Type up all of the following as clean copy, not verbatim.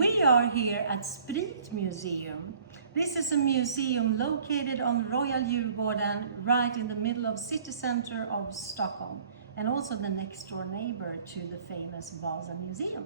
we are here at Spritmuseum. This is a museum located on Royal Djurgården, right in the middle of city center of Stockholm, and also the next door neighbor to the famous Vasa Museum.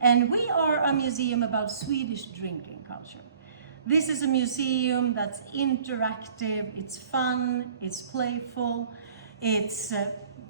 And we are a museum about Swedish drinking culture. This is a museum that's interactive, it's fun, it's playful, it's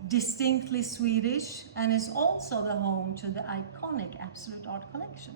distinctly Swedish, and is also the home to the iconic Absolute Art collection.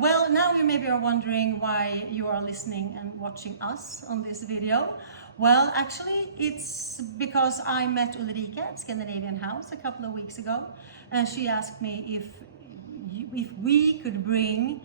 Well, now you maybe are wondering why you are listening and watching us on this video. Well, actually, it's because I met Ulrika at Scandinavian House a couple of weeks ago, and she asked me if we could bring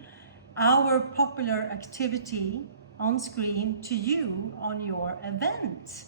our popular activity on screen to you on your event.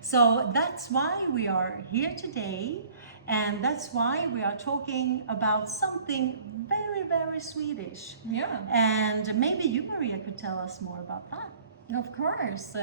So that's why we are here today, and that's why we are talking about something very, very Swedish. Yeah. And maybe you, Maria, could tell us more about that. Of course.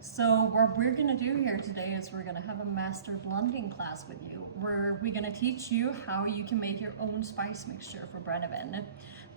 So what we're going to do here today is we're going to have a master blending class with you, where we're going to teach you how you can make your own spice mixture for Brännvin.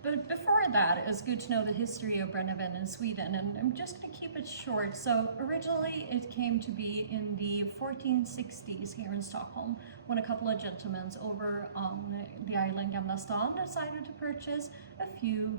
But before that, it's good to know the history of Brännvin in Sweden, and I'm just going to keep it short. So originally it came to be in the 1460s here in Stockholm, when a couple of gentlemen over on the island Gamla Stan decided to purchase a few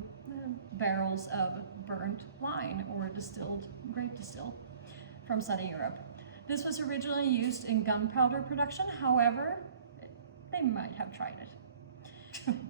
barrels of burnt wine, or distilled grape distill, from Southern Europe. This was originally used in gunpowder production, however, they might have tried it.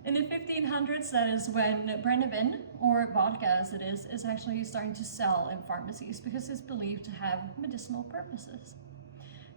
In the 1500s, that is when Brännvin, or vodka as it is actually starting to sell in pharmacies because it's believed to have medicinal purposes.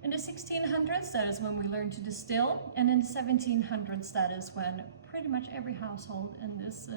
In the 1600s, that is when we learned to distill, and in the 1700s, that is when pretty much every household in this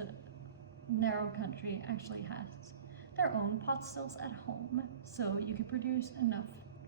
narrow country actually has their own pot stills at home, so you can produce enough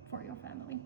for your family.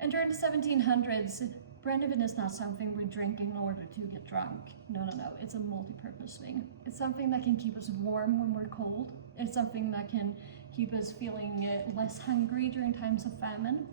And during the 1700s, Brännvin is not something we drink in order to get drunk. No, it's a multi-purpose thing. It's something that can keep us warm when we're cold. It's something that can keep us feeling less hungry during times of famine.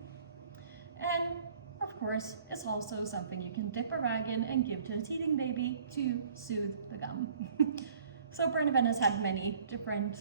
And of course, it's also something you can dip a rag in and give to a teething baby to soothe the gum. So Brännvin has had many different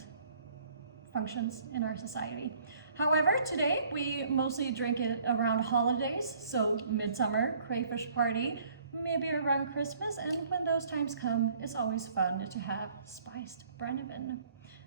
functions in our society. However, today we mostly drink it around holidays, so midsummer, crayfish party, maybe around Christmas, and when those times come, it's always fun to have spiced Brännvin.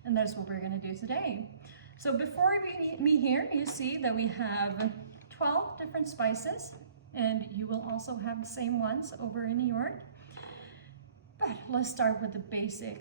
And that's what we're going to do today. So before we meet here, you see that we have 12 different spices, and you will also have the same ones over in New York. But let's start with the basic,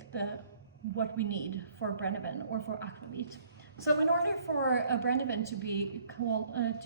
what we need for Brännvin or for Aquavit. So in order for a Brännvin to be called an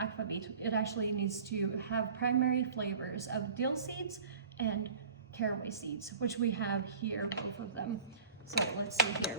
Aquavit, it actually needs to have primary flavors of dill seeds and caraway seeds, which we have here, both of them. So let's see here.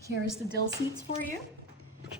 Here is the dill seeds for you.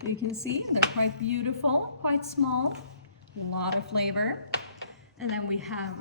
You can see they're quite beautiful, quite small, a lot of flavor. And then we have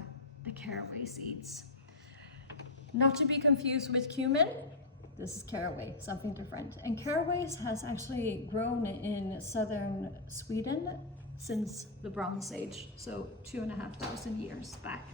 the caraway seeds. Not to be confused with cumin. This is caraway, something different. And caraway has actually grown in southern Sweden since the Bronze Age, so 2,500 years back.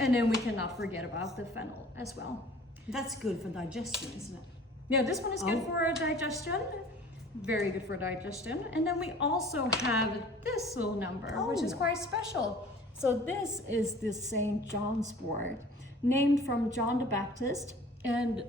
And then we cannot forget about the fennel as well. That's good for digestion, isn't it? Yeah, this one is good for digestion. Very good for digestion. And then we also have this little number, which is quite special. So this is the St. John's wort, named from John the Baptist. And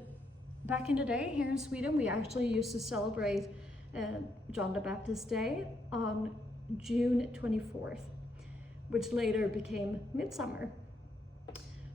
back in the day, here in Sweden, we actually used to celebrate John the Baptist Day on June 24th, which later became Midsummer.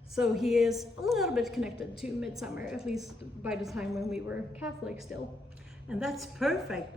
So he is a little bit connected to Midsummer, at least by the time when we were Catholic still. And that's perfect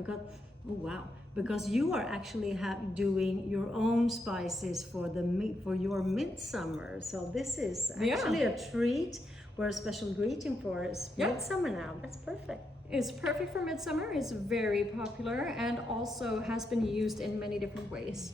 because you are actually doing your own spices for your midsummer. So this is actually a treat. We're a special greeting for midsummer now. That's perfect. It's perfect for midsummer. It's very popular and also has been used in many different ways.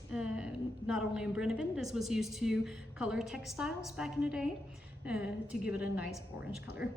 Not only in Brännvin, this was used to color textiles back in the day to give it a nice orange color.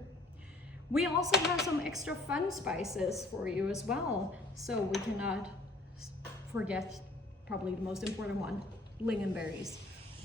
We also have some extra fun spices for you as well. So we cannot forget probably the most important one, lingonberries.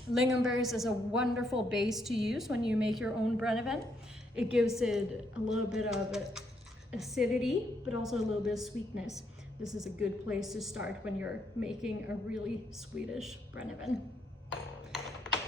Lingonberries is a wonderful base to use when you make your own Brännvin. It gives it a little bit of acidity, but also a little bit of sweetness. This is a good place to start when you're making a really Swedish Brännvin.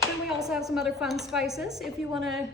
Then we also have some other fun spices. If you want to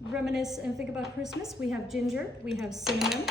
reminisce and think about Christmas, we have ginger, we have cinnamon,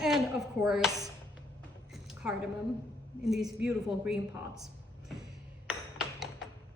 and of course, cardamom in these beautiful green pots.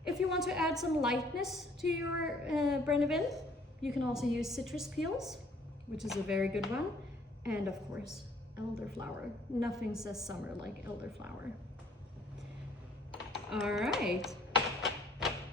If you want to add some lightness to your Brännvin, you can also use citrus peels, which is a very good one. And of course, elderflower. Nothing says summer like elderflower. All right.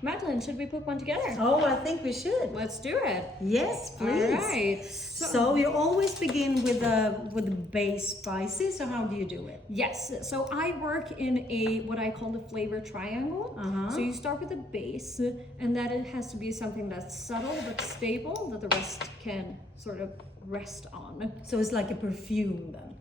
Madeline, should we put one together? Oh, I think we should. Let's do it. Yes, please. All right. So you always begin with the base spices, or how do you do it? Yes. So I work in what I call the flavor triangle. So you start with the base, and that it has to be something that's subtle but stable that the rest can sort of rest on. So it's like a perfume then?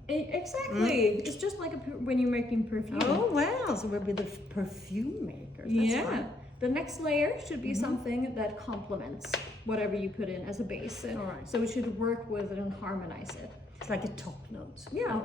Exactly. It's just like when you're making perfume. Oh wow! So we'll be the perfume makers. That's fun. The next layer should be something that complements whatever you put in as a base. All right. So it should work with it and harmonize it. It's like a top note. Yeah.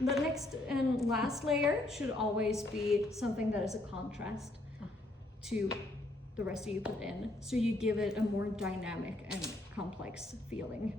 The next and last layer should always be something that is a contrast to the rest that you put in. So you give it a more dynamic and complex feeling.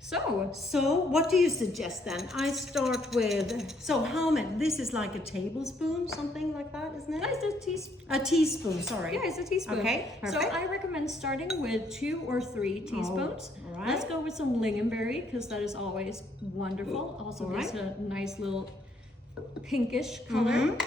So what do you suggest then? I start with, so how many? This is like a tablespoon, something like that, isn't it? That's a teaspoon. A teaspoon, sorry. Yeah, it's a teaspoon. Okay, perfect. So I recommend starting with 2 or 3 teaspoons. All right. Let's go with some lingonberry because that is always wonderful. Also gives a nice little pinkish color.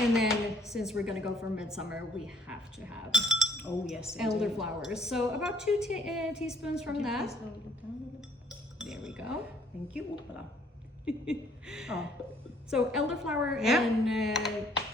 And then since we're gonna go for midsummer, we have to have elderflowers. So about 2 teaspoons from that. There we go. Thank you. So elderflower and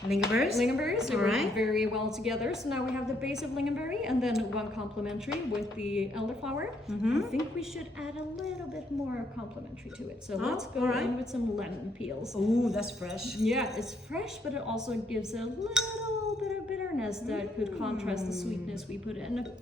lingonberries, they work very well together. So now we have the base of lingonberry and then one complementary with the elderflower. I think we should add a little bit more complementary to it. So let's go in with some lemon peels. Oh, that's fresh. Yeah, it's fresh, but it also gives a little bit of bitterness that could contrast the sweetness we put in.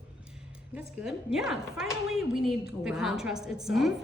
That's good. Yeah, finally we need the contrast itself.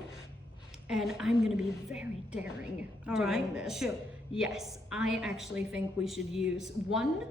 And I'm gonna be very daring doing this. Sure. Yes, I actually think we should use 1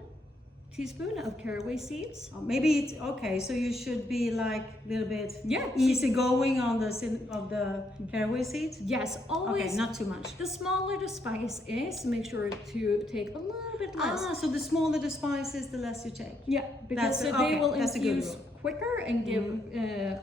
teaspoon of caraway seeds. Oh, maybe it's okay, so you should be like a little bit easygoing on the caraway seeds? Yes, always. Okay, not too much. The smaller the spice is, make sure to take a little bit less. So the smaller the spice is, the less you take. Yeah, because they will infuse quicker and give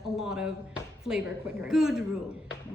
a lot of flavor quicker. Good rule.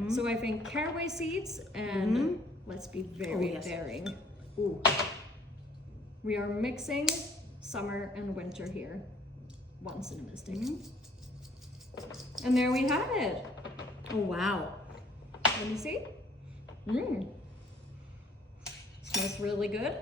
So I think caraway seeds and let's be very daring. Ooh. We are mixing summer and winter here. 1 cinnamon stick. And there we have it. Oh wow. Let me see. Smells really good.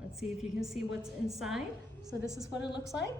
Let's see if you can see what's inside. So this is what it looks like.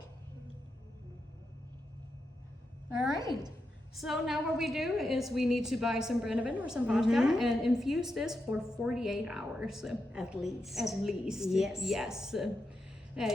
All right. So now what we do is we need to buy some Brännvin or some vodka and infuse this for 48 hours. At least. At least. Yes. Yes.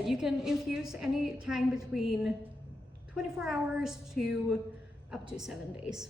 You can infuse any time between 24 hours to up to 7 days.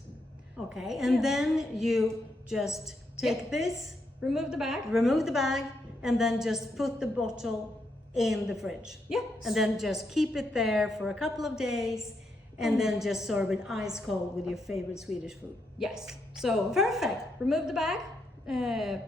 Okay, and then you just take this, remove the bag, and then just put the bottle in the fridge. Yeah. And then just keep it there for a couple of days, and then just serve it ice cold with your favorite Swedish food. Yes. So perfect. Remove the bag,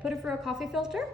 put it through a coffee filter,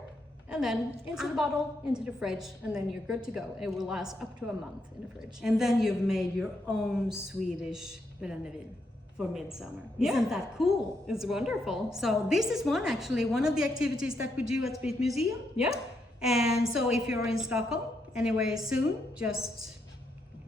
and then into the bottle, into the fridge, and then you're good to go. It will last up to a month in the fridge. And then you've made your own Swedish Brännvin for midsummer. Isn't that cool? It's wonderful. So this is one of the activities that we do at Spritmuseum. Yeah. And so if you're in Stockholm anyway soon, just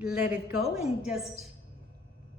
let it go and just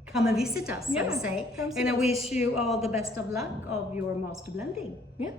come and visit us, I say. And I wish you all the best of luck of your master blending. Yeah.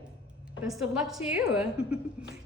Best of luck to you.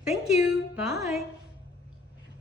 Thank you. Bye.